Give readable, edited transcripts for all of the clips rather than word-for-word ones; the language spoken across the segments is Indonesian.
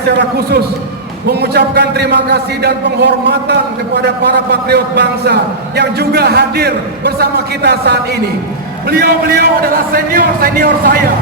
secara khusus mengucapkan terima kasih dan penghormatan kepada para patriot bangsa yang juga hadir bersama kita saat ini. Beliau-beliau adalah senior-senior saya.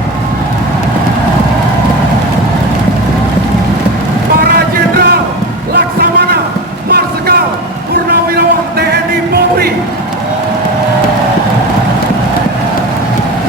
Para Jenderal Laksamana Marsikal Purnawirawan TNI Polri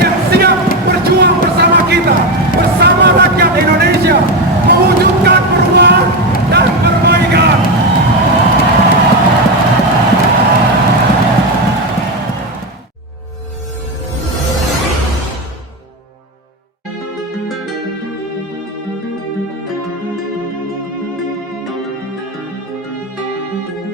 yang siap berjuang bersama kita, bersama rakyat Indonesia, mewujudkan perubahan dan perbaikan.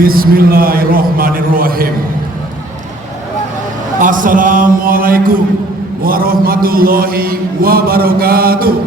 Bismillahirrahmanirrahim. Assalamualaikum warahmatullahi wabarakatuh.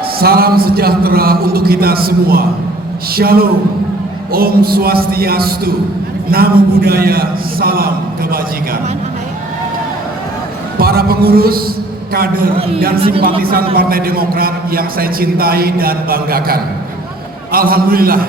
Salam sejahtera untuk kita semua. Shalom, Om Swastiastu, Namo Buddhaya, salam kebajikan. Para pengurus, kader dan simpatisan Partai Demokrat yang saya cintai dan banggakan. Alhamdulillah,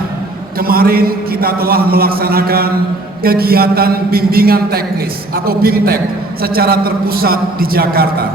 kemarin kita telah melaksanakan kegiatan bimbingan teknis atau BIMTEK secara terpusat di Jakarta.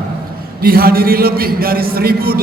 Dihadiri lebih dari 1.800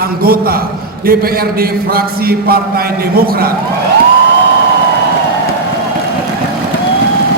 anggota DPRD fraksi Partai Demokrat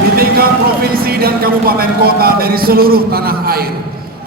di tingkat provinsi dan kabupaten kota dari seluruh tanah air.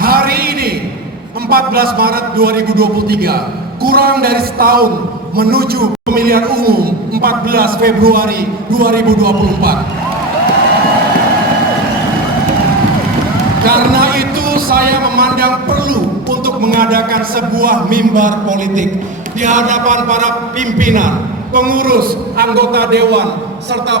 Hari ini 14 Maret 2023, kurang dari setahun menuju pemilihan umum 14 Februari 2024. Karena itu saya memandang perlu untuk mengadakan sebuah mimbar politik di hadapan para pimpinan, pengurus, anggota dewan, serta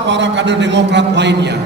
para kader Demokrat lainnya.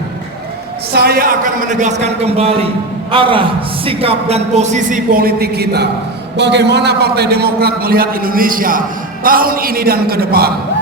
Saya akan menegaskan kembali arah, sikap, dan posisi politik kita. Bagaimana Partai Demokrat melihat Indonesia tahun ini dan ke depan.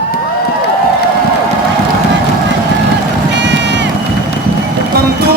Tentu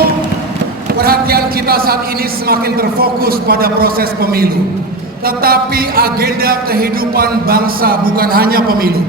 perhatian kita saat ini semakin terfokus pada proses pemilu. Tetapi agenda kehidupan bangsa bukan hanya pemilu.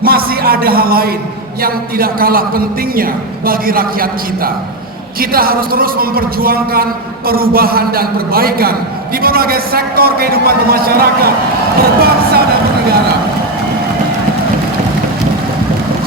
Masih ada hal lain yang tidak kalah pentingnya bagi rakyat kita. Kita harus terus memperjuangkan perubahan dan perbaikan di berbagai sektor kehidupan bermasyarakat, berbangsa dan bernegara.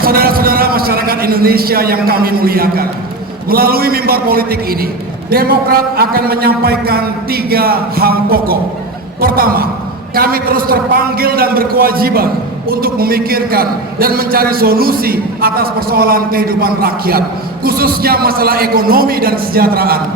Saudara-saudara masyarakat Indonesia yang kami muliakan, melalui mimbar politik ini, Demokrat akan menyampaikan 3 hal pokok. Pertama, kami terus terpanggil dan berkewajiban untuk memikirkan dan mencari solusi atas persoalan kehidupan rakyat, khususnya masalah ekonomi dan kesejahteraan.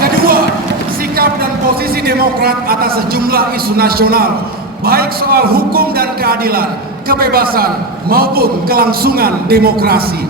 Kedua, sikap dan posisi Demokrat atas sejumlah isu nasional, baik soal hukum dan keadilan, kebebasan, maupun kelangsungan demokrasi.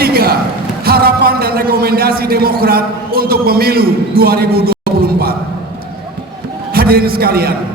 Ketiga, harapan dan rekomendasi Demokrat untuk pemilu 2024. Hadirin sekalian,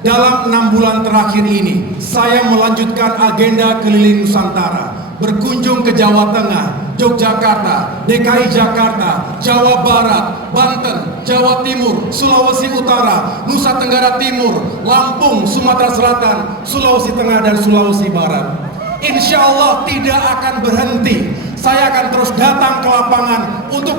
dalam 6 bulan terakhir ini, saya melanjutkan agenda keliling Nusantara, berkunjung ke Jawa Tengah, Yogyakarta, DKI Jakarta, Jawa Barat, Banten, Jawa Timur, Sulawesi Utara, Nusa Tenggara Timur, Lampung, Sumatera Selatan, Sulawesi Tengah, dan Sulawesi Barat. Insya Allah tidak akan berhenti. Saya akan terus datang ke lapangan untuk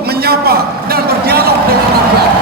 menyapa dan berdialog dengan rakyat.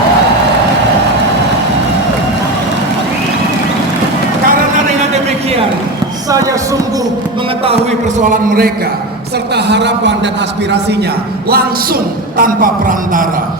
Karena dengan demikian, saya sungguh mengetahui persoalan mereka serta harapan dan aspirasinya langsung tanpa perantara.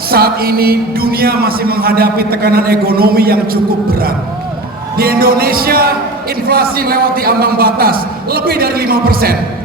Saat ini dunia masih menghadapi tekanan ekonomi yang cukup berat. Di Indonesia, inflasi melewati ambang batas lebih dari 5%.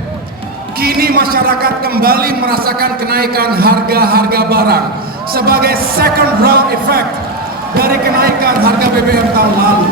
Kini masyarakat kembali merasakan kenaikan harga-harga barang sebagai second round effect dari kenaikan harga BBM tahun lalu.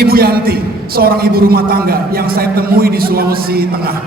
Ibu Yanti, seorang ibu rumah tangga yang saya temui di Sulawesi Tengah,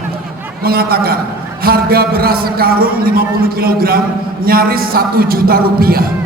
mengatakan harga beras sekarung 50 kg nyaris 1 juta rupiah.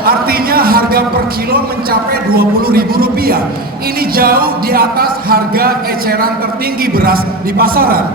Artinya harga per kilo mencapai 20.000 rupiah. Ini jauh di atas harga eceran tertinggi beras di pasaran.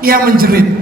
Ia menjerit,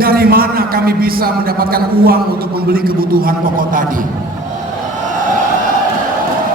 dari mana kami bisa mendapatkan uang untuk membeli kebutuhan pokok tadi?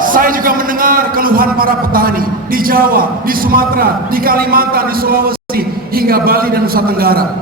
Saya juga mendengar keluhan para petani di Jawa, di Sumatera, di Kalimantan, di Sulawesi, hingga Bali dan Nusa Tenggara.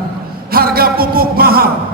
Harga pupuk mahal,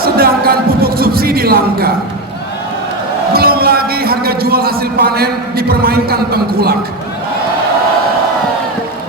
sedangkan pupuk subsidi langka. Belum lagi harga jual hasil panen dipermainkan tengkulak.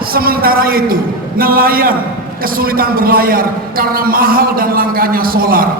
Sementara itu, nelayan kesulitan berlayar karena mahal dan langkanya solar.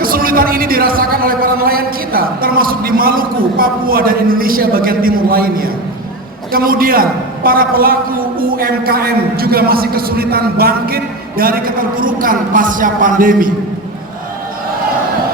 Kesulitan ini dirasakan oleh para nelayan kita, termasuk di Maluku, Papua, dan Indonesia bagian timur lainnya. Kemudian, para pelaku UMKM juga masih kesulitan bangkit dari keterpurukan pasca pandemi,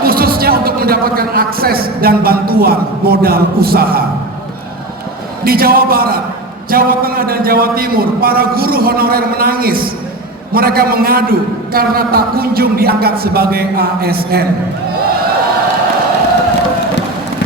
khususnya untuk mendapatkan akses dan bantuan modal usaha. Di Jawa Barat, Jawa Tengah, dan Jawa Timur, para guru honorer menangis. Mereka mengadu karena tak kunjung diangkat sebagai ASN.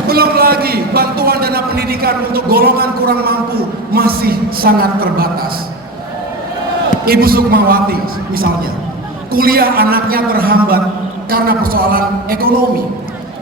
Belum lagi bantuan dana pendidikan untuk golongan kurang mampu masih sangat terbatas. Ibu Sukmawati misalnya, kuliah anaknya terhambat karena persoalan ekonomi.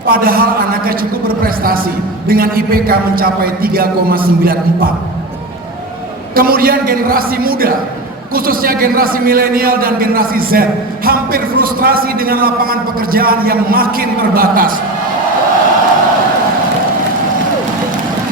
Padahal anaknya cukup berprestasi dengan IPK mencapai 3,94. Kemudian generasi muda, khususnya generasi milenial dan generasi Z, hampir frustrasi dengan lapangan pekerjaan yang makin terbatas.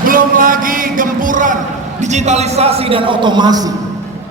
Belum lagi gempuran digitalisasi dan otomasi.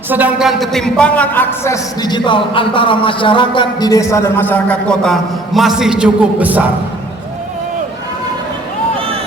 Sedangkan ketimpangan akses digital antara masyarakat di desa dan masyarakat kota masih cukup besar.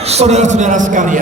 Saudara-saudara sekalian,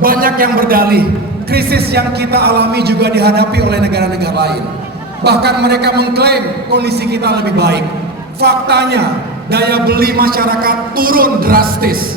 banyak yang berdalih krisis yang kita alami juga dihadapi oleh negara-negara lain. Bahkan mereka mengklaim kondisi kita lebih baik. Faktanya, daya beli masyarakat turun drastis.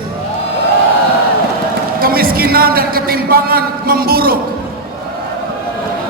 Kemiskinan dan ketimpangan memburuk.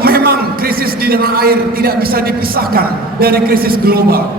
Memang krisis di tanah air tidak bisa dipisahkan dari krisis global.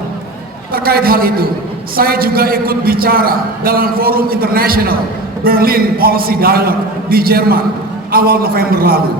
Terkait hal itu, saya juga ikut bicara dalam forum internasional Berlin Policy Dialogue di Jerman awal November lalu.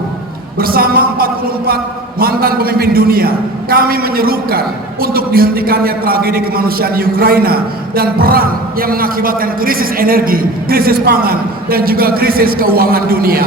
Bersama 44 mantan pemimpin dunia, kami menyerukan untuk dihentikannya tragedi kemanusiaan di Ukraina dan perang yang mengakibatkan krisis energi, krisis pangan, dan juga krisis keuangan dunia.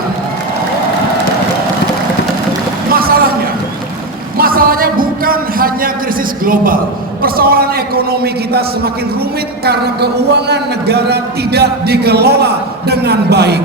Masalahnya bukan hanya krisis global. Persoalan ekonomi kita semakin rumit karena keuangan negara tidak dikelola dengan baik.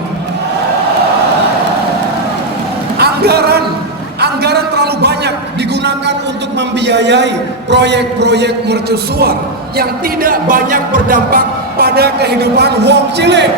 Anggaran terlalu banyak digunakan untuk membiayai proyek-proyek mercusuar yang tidak banyak berdampak pada kehidupan wong cilik.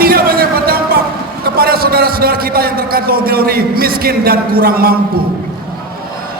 Tidak banyak berdampak kepada saudara-saudara kita yang terkategori miskin dan kurang mampu.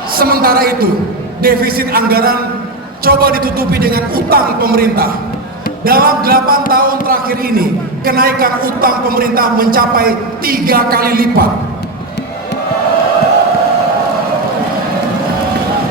Sementara itu, defisit anggaran coba ditutupi dengan utang pemerintah. Dalam 8 tahun terakhir ini, kenaikan utang pemerintah mencapai 3 kali lipat.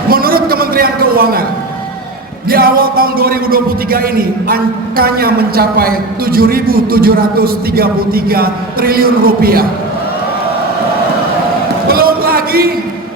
Menurut Kementerian Keuangan, di awal tahun 2023 ini angkanya mencapai 7.733 triliun rupiah.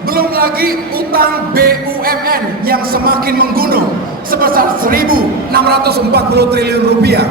Belum lagi utang BUMN yang semakin menggunung sebesar 1.640 triliun rupiah.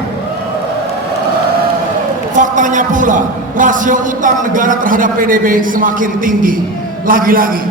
Faktanya pula, rasio utang negara terhadap PDB semakin tinggi. Lagi-lagi,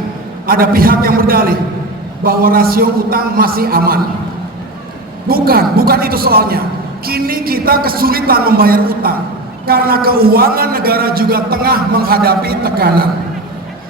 ada pihak yang berdalih bahwa rasio utang masih aman. Bukan itu soalnya. Kini kita kesulitan membayar utang karena keuangan negara juga tengah menghadapi tekanan.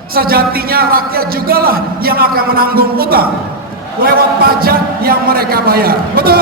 Sejatinya rakyat jugalah yang akan menanggung utang lewat pajak yang mereka bayar. Betul?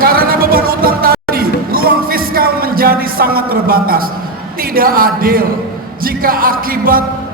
Karena beban utang tadi, ruang fiskal menjadi sangat terbatas. Tidak adil jika akibat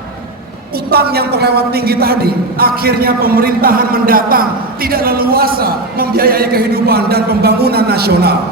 utang yang terlewat tinggi tadi, akhirnya pemerintahan mendatang tidak leluasa membiayai kehidupan dan pembangunan nasional.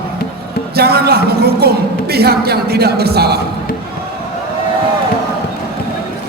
Janganlah menghukum pihak yang tidak bersalah.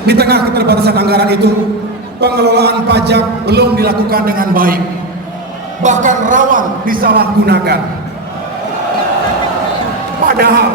Di tengah keterbatasan anggaran itu, pengelolaan pajak belum dilakukan dengan baik, bahkan rawan disalahgunakan. Padahal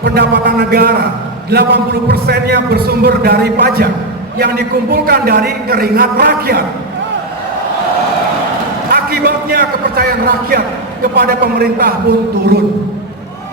pendapatan negara 80%-nya bersumber dari pajak yang dikumpulkan dari keringat rakyat. Akibatnya kepercayaan rakyat kepada pemerintah pun turun.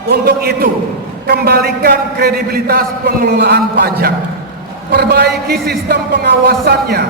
Untuk itu, kembalikan kredibilitas pengelolaan pajak. Perbaiki sistem pengawasannya.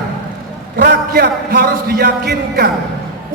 Rakyat harus diyakinkan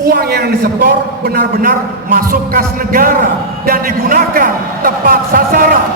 uang yang disetor benar-benar masuk kas negara dan digunakan tepat sasaran.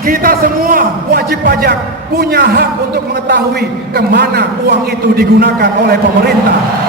Kita semua wajib pajak punya hak untuk mengetahui kemana uang itu digunakan oleh pemerintah.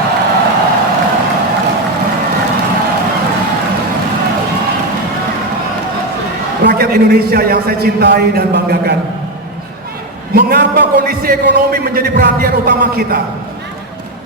Rakyat Indonesia yang saya cintai dan banggakan, mengapa kondisi ekonomi menjadi perhatian utama kita?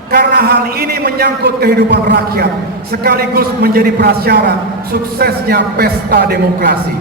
Karena hal ini menyangkut kehidupan rakyat, sekaligus menjadi prasyarat suksesnya pesta demokrasi.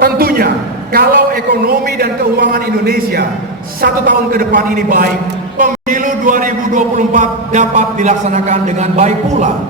Tentunya, kalau ekonomi dan keuangan Indonesia 1 tahun ke depan ini baik, pemilu 2024 dapat dilaksanakan dengan baik pula.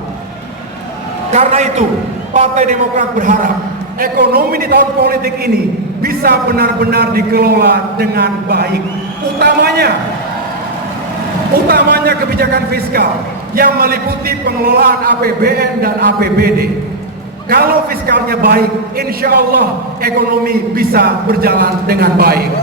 Karena itu, Partai Demokrat berharap ekonomi di tahun politik ini bisa benar-benar dikelola dengan baik. Utamanya kebijakan fiskal yang meliputi pengelolaan APBN dan APBD. Kalau fiskalnya baik, insya Allah ekonomi bisa berjalan dengan baik.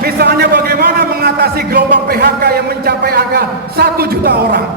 Misalnya bagaimana mengatasi gelombang PHK yang mencapai angka 1 juta orang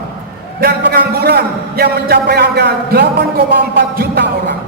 dan pengangguran yang mencapai angka 8,4 juta orang.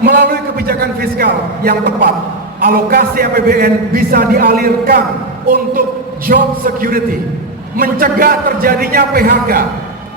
Melalui kebijakan fiskal yang tepat, alokasi APBN bisa dialirkan untuk job security, mencegah terjadinya PHK,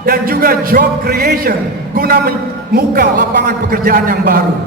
dan juga job creation guna membuka lapangan pekerjaan yang baru.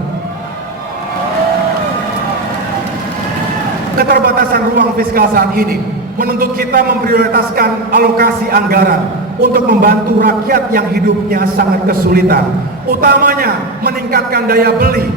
Keterbatasan ruang fiskal saat ini menuntut kita memprioritaskan alokasi anggaran untuk membantu rakyat yang hidupnya sangat kesulitan, utamanya meningkatkan daya beli,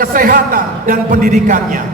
kesehatan, dan pendidikannya.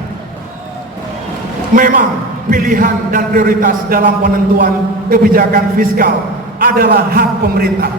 Memang pilihan dan prioritas dalam penentuan kebijakan fiskal adalah hak pemerintah.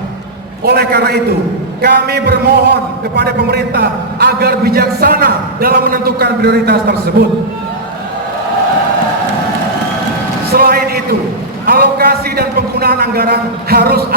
Oleh karena itu, kami bermohon kepada pemerintah agar bijaksana dalam menentukan prioritas tersebut. Selain itu, alokasi dan penggunaan anggaran harus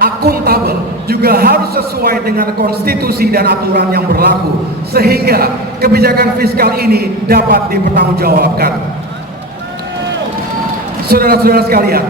akuntabel, juga harus sesuai dengan konstitusi dan aturan yang berlaku, sehingga kebijakan fiskal ini dapat dipertanggungjawabkan. Saudara-saudara sekalian,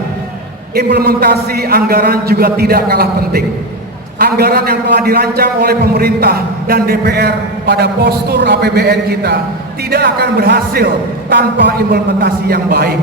implementasi anggaran juga tidak kalah penting. Anggaran yang telah dirancang oleh pemerintah dan DPR pada postur APBN kita tidak akan berhasil tanpa implementasi yang baik.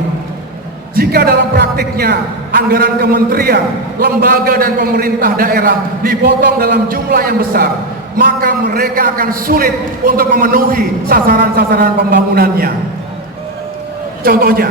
Jika dalam praktiknya anggaran kementerian, lembaga, dan pemerintah daerah dipotong dalam jumlah yang besar, maka mereka akan sulit untuk memenuhi sasaran-sasaran pembangunannya. Contohnya,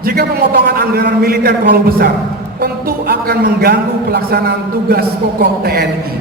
jika pemotongan anggaran militer terlalu besar, tentu akan mengganggu pelaksanaan tugas pokok TNI.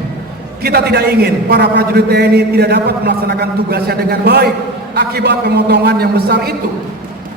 Kita tidak ingin para prajurit TNI tidak dapat melaksanakan tugasnya dengan baik akibat pemotongan yang besar itu.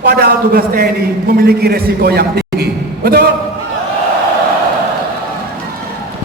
Padahal tugas TNI memiliki resiko yang tinggi. Betul?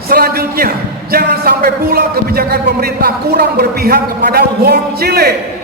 Selanjutnya, jangan sampai pula kebijakan pemerintah kurang berpihak kepada wong cilik.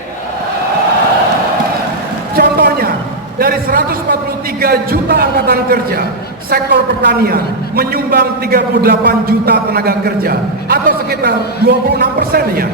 Contohnya, dari 143 juta angkatan kerja, sektor pertanian menyumbang 38 juta tenaga kerja atau sekitar 26%-nya.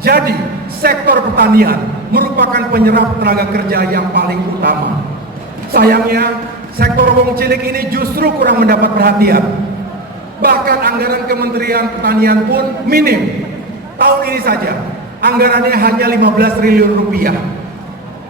Jadi, sektor pertanian merupakan penyerap tenaga kerja yang paling utama. Sayangnya, sektor wong cilik ini justru kurang mendapat perhatian. Bahkan anggaran Kementerian Pertanian pun minim. Tahun ini saja, anggarannya hanya 15 triliun rupiah.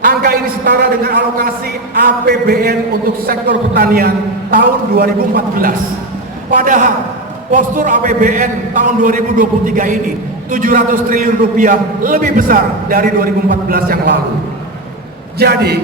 Angka ini setara dengan alokasi APBN untuk sektor pertanian tahun 2014. Padahal postur APBN tahun 2023 ini 700 triliun rupiah lebih besar dari 2014 yang lalu. Jadi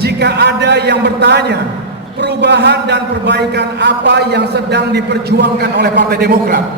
jika ada yang bertanya perubahan dan perbaikan apa yang sedang diperjuangkan oleh Partai Demokrat,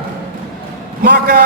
maka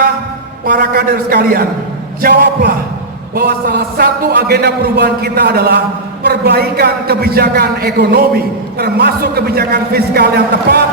para kader sekalian, jawablah bahwa salah satu agenda perubahan kita adalah perbaikan kebijakan ekonomi, termasuk kebijakan fiskal yang tepat,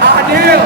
adil,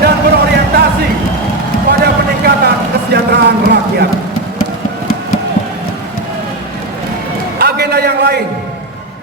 dan berorientasi pada peningkatan kesejahteraan rakyat. Agenda yang lain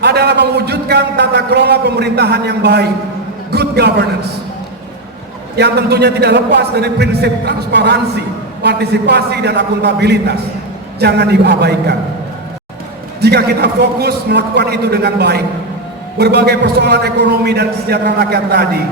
adalah mewujudkan tata kelola pemerintahan yang baik, good governance, yang tentunya tidak lepas dari prinsip transparansi, partisipasi, dan akuntabilitas. Jangan diabaikan. Jika kita fokus melakukan itu dengan baik, berbagai persoalan ekonomi dan kesejahteraan rakyat tadi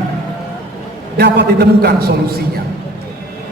dapat ditemukan solusinya.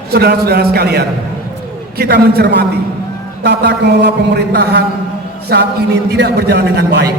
Saudara-saudara sekalian, kita mencermati tata kelola pemerintahan saat ini tidak berjalan dengan baik.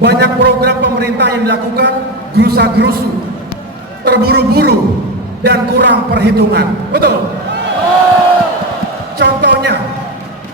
Banyak program pemerintah yang dilakukan gerusa-gerusu, terburu-buru, dan kurang perhitungan. Betul? Contohnya,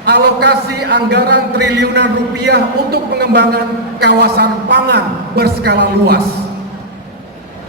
alokasi anggaran triliunan rupiah untuk pengembangan kawasan pangan berskala luas.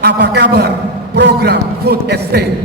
Apa kabar program food estate?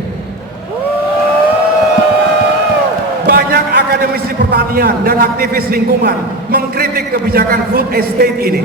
Banyak akademisi pertanian dan aktivis lingkungan mengkritik kebijakan food estate ini.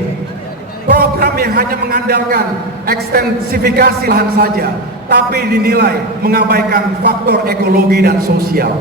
Program yang hanya mengandalkan ekstensifikasi lahan saja, tapi dinilai mengabaikan faktor ekologi dan sosial.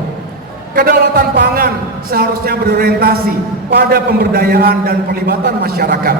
Kedaulatan pangan seharusnya berorientasi pada pemberdayaan dan pelibatan masyarakat,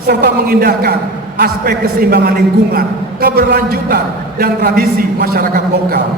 serta mengindahkan aspek keseimbangan lingkungan, keberlanjutan, dan tradisi masyarakat lokal.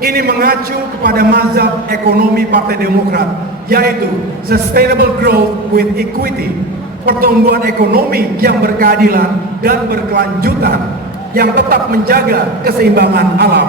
Ini mengacu kepada mazhab ekonomi Partai Demokrat, yaitu sustainable growth with equity, pertumbuhan ekonomi yang berkeadilan dan berkelanjutan, yang tetap menjaga keseimbangan alam.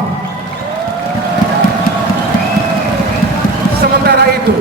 Sementara itu,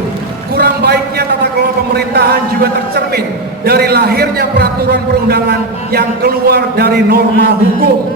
kurang baiknya tata kelola pemerintahan juga tercermin dari lahirnya peraturan perundangan yang keluar dari norma hukum.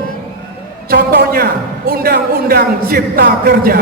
Contohnya, Undang-Undang Cipta Kerja.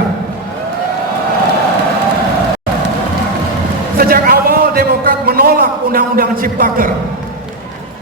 Sejak awal Demokrat menolak Undang-Undang Ciptaker.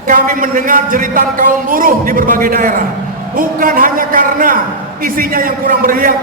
Kami mendengar jeritan kaum buruh di berbagai daerah, bukan hanya karena isinya yang kurang berpihak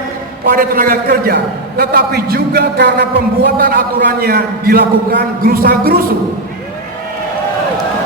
pada tenaga kerja, tetapi juga karena pembuatan aturannya dilakukan gerusa-gerusu.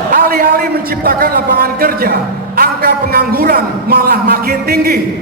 Alih-alih menciptakan lapangan kerja, angka pengangguran malah makin tinggi.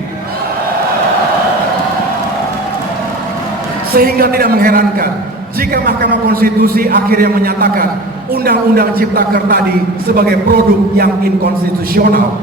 Sehingga tidak mengherankan jika Mahkamah Konstitusi akhirnya menyatakan Undang-Undang Ciptaker tadi sebagai produk yang inkonstitusional.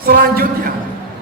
Selanjutnya,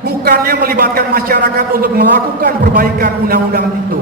bukannya melibatkan masyarakat untuk melakukan perbaikan undang-undang itu,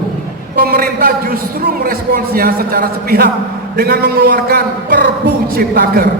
pemerintah justru meresponsnya secara sepihak dengan mengeluarkan Perpu Ciptaker.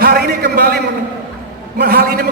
Hal ini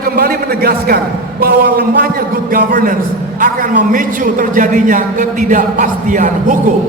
kembali menegaskan bahwa lemahnya good governance akan memicu terjadinya ketidakpastian hukum.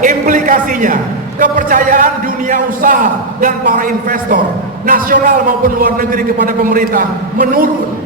Implikasinya, kepercayaan dunia usaha dan para investor, nasional maupun luar negeri kepada pemerintah menurun.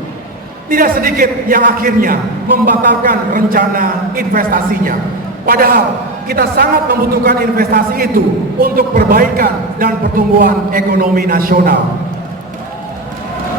Tidak sedikit yang akhirnya membatalkan rencana investasinya. Padahal kita sangat membutuhkan investasi itu untuk perbaikan dan pertumbuhan ekonomi nasional.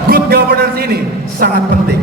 Good governance ini sangat penting.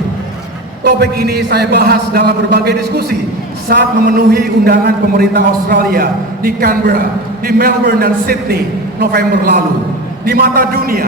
Topik ini saya bahas dalam berbagai diskusi saat memenuhi undangan pemerintah Australia di Canberra, di Melbourne dan Sydney November lalu. Di mata dunia,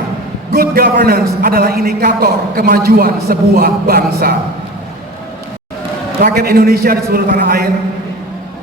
good governance adalah indikator kemajuan sebuah bangsa. Rakyat Indonesia di seluruh tanah air,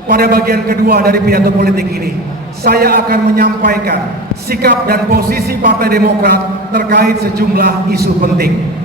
pada bagian kedua dari pidato politik ini, saya akan menyampaikan sikap dan posisi Partai Demokrat terkait sejumlah isu penting.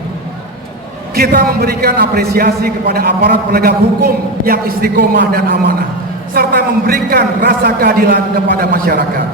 Kita memberikan apresiasi kepada aparat penegak hukum yang istiqomah dan amanah, serta memberikan rasa keadilan kepada masyarakat.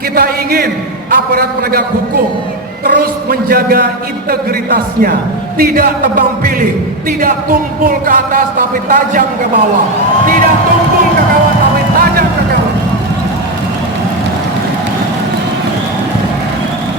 Kita ingin aparat penegak hukum terus menjaga integritasnya, tidak tebang pilih, tidak tumpul ke atas tapi tajam ke bawah, tidak tumpul ke bawah tapi tajam ke kanan.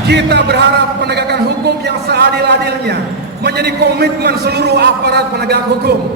Kita berharap penegakan hukum yang seadil-adilnya menjadi komitmen seluruh aparat penegak hukum.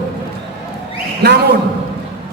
Namun,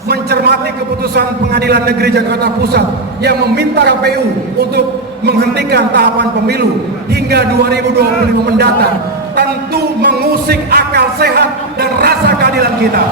mencermati keputusan Pengadilan Negeri Jakarta Pusat yang meminta KPU untuk menghentikan tahapan pemilu hingga 2025 mendatang, tentu mengusik akal sehat dan rasa keadilan kita.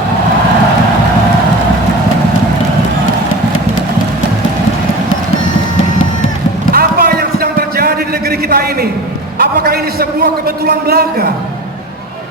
Apa yang sedang terjadi di negeri kita ini? Apakah ini sebuah kebetulan belaka?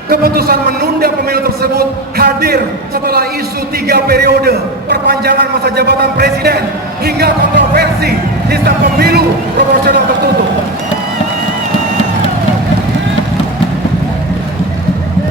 Keputusan menunda pemilu tersebut hadir setelah isu 3 periode perpanjangan masa jabatan presiden hingga kontroversi sistem pemilu proporsional tertutup.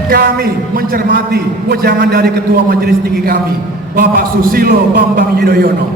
Kami mencermati wejangan dari Ketua Majelis Tinggi kami, Bapak Susilo Bambang Yudhoyono,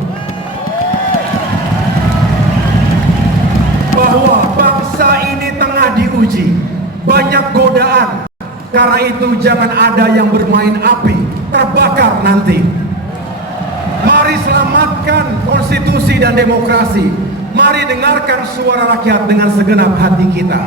bahwa bangsa ini tengah diuji, banyak godaan. Karena itu jangan ada yang bermain api, terbakar nanti. Mari selamatkan konstitusi dan demokrasi. Mari dengarkan suara rakyat dengan segenap hati kita.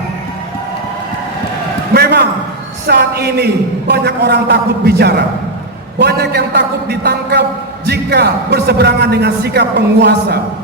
Memang saat ini banyak orang takut bicara. Banyak yang takut ditangkap jika berseberangan dengan sikap penguasa.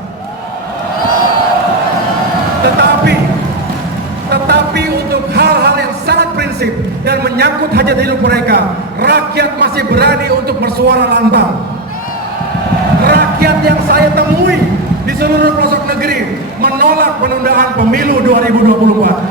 Tetapi untuk hal-hal yang sangat prinsip dan menyangkut hajat hidup mereka, rakyat masih berani untuk bersuara lantang. Rakyat yang saya temui di seluruh pelosok negeri menolak penundaan pemilu 2024.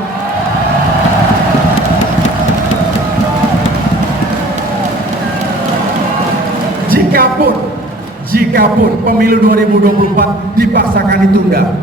Jikapun pemilu 2024 dipaksakan ditunda,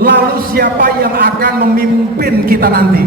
lalu siapa yang akan memimpin kita nanti?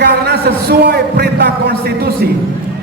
Karena sesuai perintah konstitusi,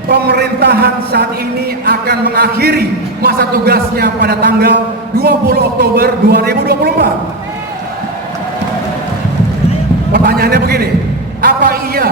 pemerintahan saat ini akan mengakhiri masa tugasnya pada tanggal 20 Oktober 2024. Pertanyaannya begini, apa iya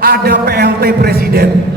ada PLT Presiden?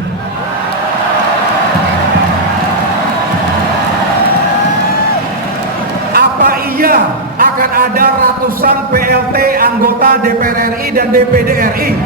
Iya, akan ada ratusan PLT anggota DPR RI dan DPD RI.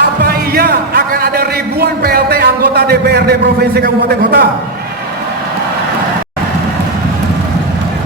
Apa iya akan ada ribuan PLT anggota DPRD provinsi kabupaten kota?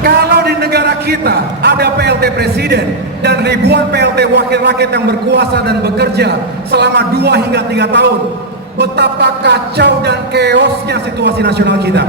Kalau di negara kita ada PLT Presiden dan ribuan PLT wakil rakyat yang berkuasa dan bekerja selama 2 hingga 3 tahun, betapa kacau dan keosnya situasi nasional kita.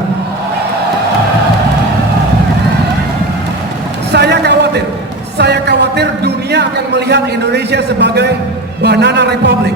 Saya khawatir dunia akan melihat Indonesia sebagai banana republic.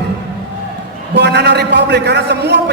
Banana republic karena semua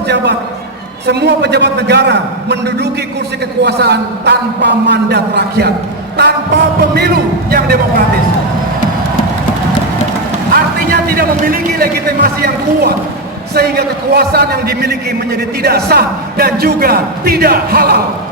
pejabat negara menduduki kursi kekuasaan tanpa mandat rakyat, tanpa pemilu yang demokratis. Artinya tidak memiliki legitimasi yang kuat, sehingga kekuasaan yang dimiliki menjadi tidak sah dan juga tidak halal.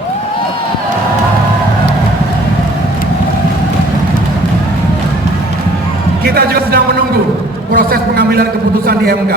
Kita juga sedang menunggu proses pengambilan keputusan di MK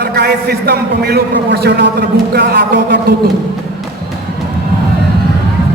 terkait sistem pemilu proporsional terbuka atau tertutup.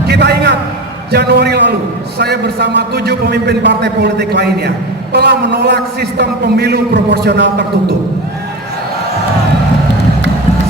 Kita ingat Januari lalu, saya bersama 7 pemimpin partai politik lainnya telah menolak sistem pemilu proporsional tertutup.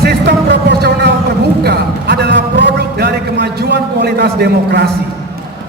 Sistem proporsional terbuka adalah produk dari kemajuan kualitas demokrasi.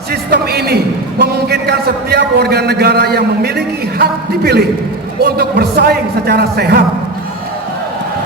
Sistem ini memungkinkan setiap warga negara yang memiliki hak dipilih untuk bersaing secara sehat,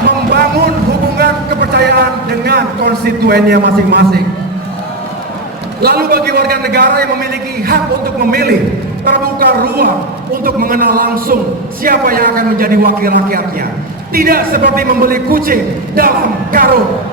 membangun hubungan kepercayaan dengan konstituennya masing-masing. Lalu bagi warga negara yang memiliki hak untuk memilih, terbuka ruang untuk mengenal langsung siapa yang akan menjadi wakil rakyatnya. Tidak seperti membeli kucing dalam karung.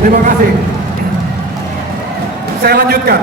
Terima kasih. Saya lanjutkan.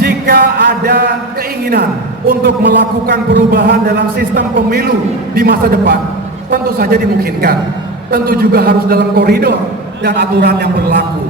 Jika ada keinginan untuk melakukan perubahan dalam sistem pemilu di masa depan, tentu saja dimungkinkan. Tentu juga harus dalam koridor dan aturan yang berlaku.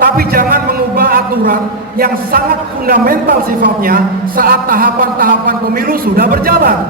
Tapi jangan mengubah aturan yang sangat fundamental sifatnya saat tahapan-tahapan pemilu sudah berjalan.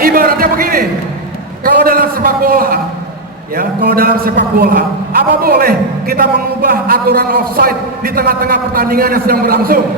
Ibaratnya begini, kalau dalam sepak bola, apa boleh kita mengubah aturan offside di tengah-tengah pertandingan yang sedang berlangsung?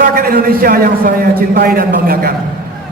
Rakyat Indonesia yang saya cintai dan banggakan,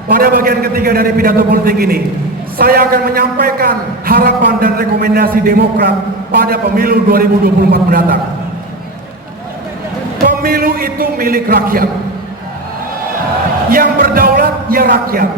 pada bagian ketiga dari pidato politik ini, saya akan menyampaikan harapan dan rekomendasi Demokrat pada pemilu 2024 mendatang. Pemilu itu milik rakyat. Yang berdaulat ya rakyat.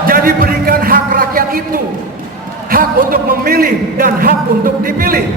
Jadi berikan hak rakyat itu, hak untuk memilih dan hak untuk dipilih.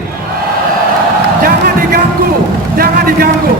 Jangan diganggu, jangan diganggu.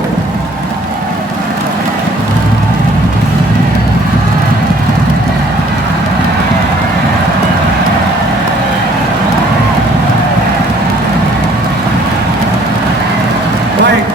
Baik,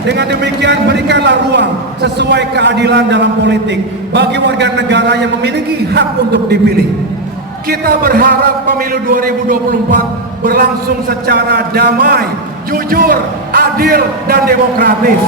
dengan demikian berikanlah ruang sesuai keadilan dalam politik bagi warga negara yang memiliki hak untuk dipilih. Kita berharap pemilu 2024 berlangsung secara damai, jujur, adil, dan demokratis.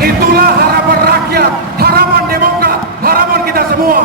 Itulah harapan rakyat, harapan Demokrat, harapan kita semua.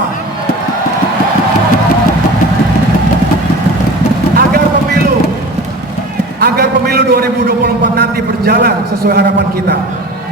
Agar pemilu 2024 nanti berjalan sesuai harapan kita,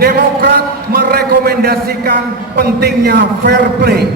Demokrat merekomendasikan pentingnya fair play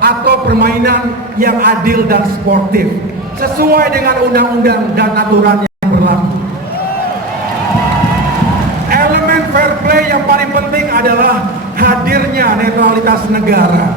atau permainan yang adil dan sportif sesuai dengan undang-undang dan aturan yang berlaku. Elemen fair play yang paling penting adalah hadirnya netralitas negara.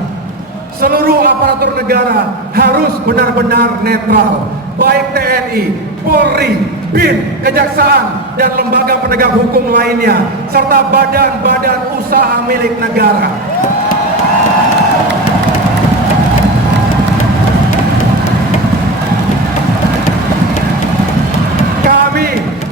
Seluruh aparatur negara harus benar-benar netral, baik TNI, Polri, BIN, Kejaksaan, dan lembaga penegak hukum lainnya, serta badan-badan usaha milik negara.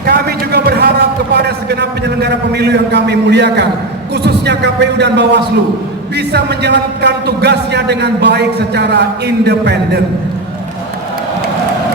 Kami juga berharap kepada segenap penyelenggara pemilu yang kami muliakan, khususnya KPU dan Bawaslu, bisa menjalankan tugasnya dengan baik secara independen.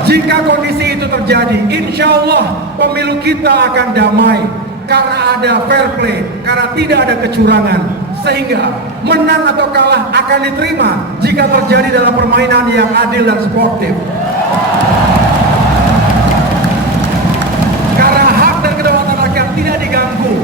Jika kondisi itu terjadi, insya Allah pemilu kita akan damai karena ada fair play, karena tidak ada kecurangan, sehingga menang atau kalah akan diterima jika terjadi dalam permainan yang adil dan sportif. Karena hak dan kedaulatan rakyat tidak diganggu.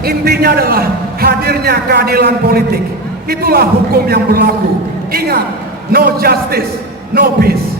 Intinya adalah hadirnya keadilan politik. Itulah hukum yang berlaku. Ingat, no justice, no peace.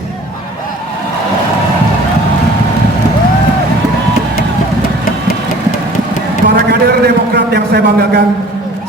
Para kader Demokrat yang saya banggakan,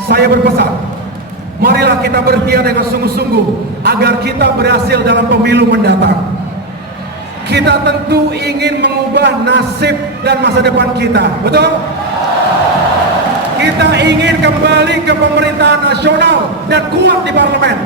saya berpesan, marilah kita berikhtiar dengan sungguh-sungguh agar kita berhasil dalam pemilu mendatang. Kita tentu ingin mengubah nasib dan masa depan kita, betul? Kita ingin kembali ke pemerintahan nasional dan kuat di parlemen.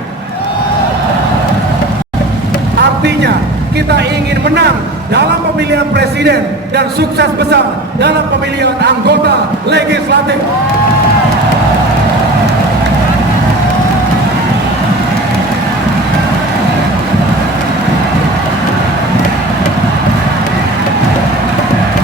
Artinya, kita ingin menang dalam pemilihan presiden dan sukses besar dalam pemilihan anggota legislatif.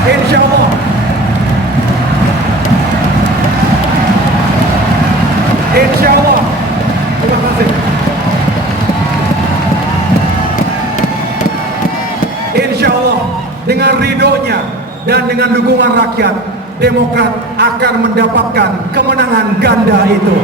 Insya Allah. Insya Allah. Terima kasih. Insya Allah, dengan ridhonya dan dengan dukungan rakyat, Demokrat akan mendapatkan kemenangan ganda itu.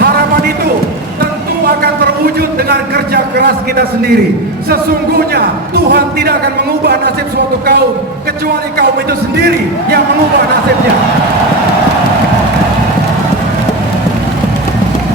Harapan itu tentu akan terwujud dengan kerja keras kita sendiri. Sesungguhnya Tuhan tidak akan mengubah nasib suatu kaum, kecuali kaum itu sendiri yang mengubah nasibnya.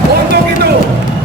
Untuk itu,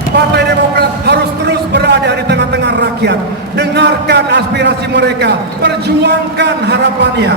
Partai Demokrat harus terus berada di tengah-tengah rakyat. Dengarkan aspirasi mereka, perjuangkan harapannya.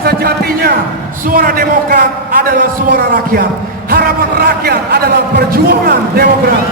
Sejatinya, suara Demokrat adalah suara rakyat. Harapan rakyat adalah perjuangan Demokrat.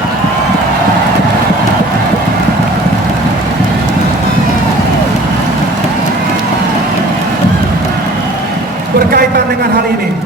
Berkaitan dengan hal ini,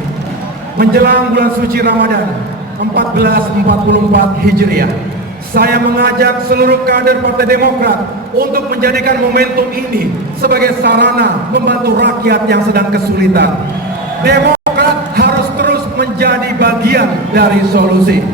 menjelang bulan suci Ramadan 1444 Hijriah, saya mengajak seluruh kader Partai Demokrat untuk menjadikan momentum ini sebagai sarana membantu rakyat yang sedang kesulitan. Demokrat harus terus menjadi bagian dari solusi.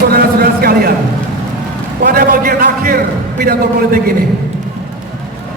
Saudara-saudara sekalian, pada bagian akhir pidato politik ini,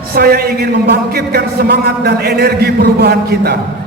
saya ingin membangkitkan semangat dan energi perubahan kita.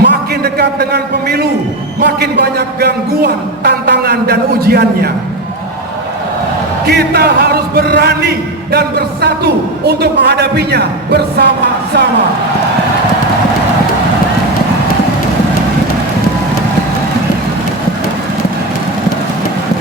Makin dekat dengan pemilu, makin banyak gangguan, tantangan, dan ujiannya. Kita harus berani dan bersatu untuk menghadapinya bersama-sama.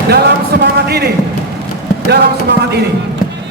Dalam semangat ini,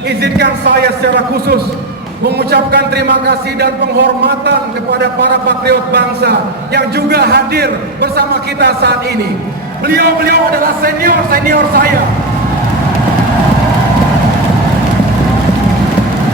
izinkan saya secara khusus mengucapkan terima kasih dan penghormatan kepada para patriot bangsa yang juga hadir bersama kita saat ini. Beliau-beliau adalah senior-senior saya.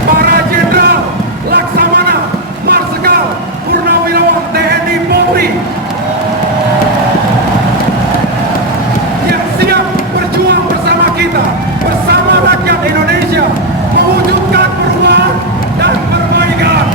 Para jenderal, laksamana, marsikal, purnawirawan TNI Polri yang siap berjuang bersama kita, bersama rakyat Indonesia, mewujudkan perubahan dan perbaikan.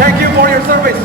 Thank you for your service.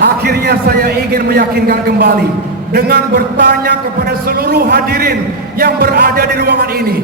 Akhirnya saya ingin meyakinkan kembali dengan bertanya kepada seluruh hadirin yang berada di ruangan ini,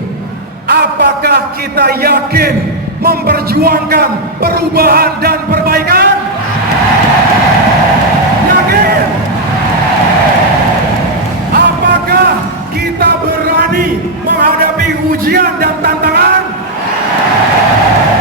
apakah kita yakin memperjuangkan perubahan dan perbaikan? Yakin? Apakah kita berani menghadapi ujian dan tantangan?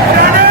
Berani?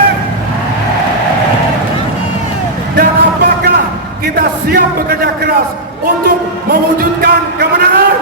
Dan apakah kita siap bekerja keras untuk mewujudkan kemenangan?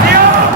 Siap!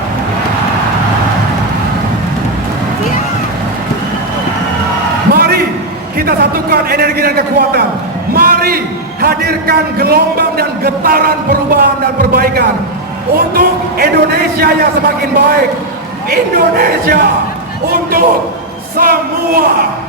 Mari kita satukan energi dan kekuatan. Mari hadirkan gelombang dan getaran perubahan dan perbaikan untuk Indonesia yang semakin baik. Indonesia untuk semua.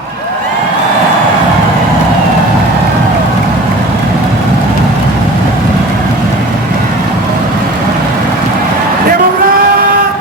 Demokrat!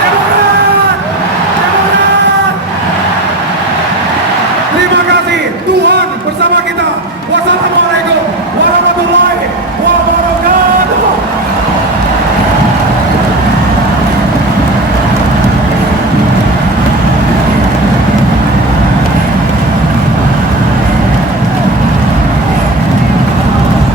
Demokrat! Demokrat! Terima kasih, Tuhan bersama kita. Wassalamualaikum warahmatullahi wabarakatuh.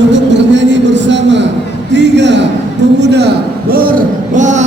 untuk bernyanyi bersama tiga pemuda berbangsa.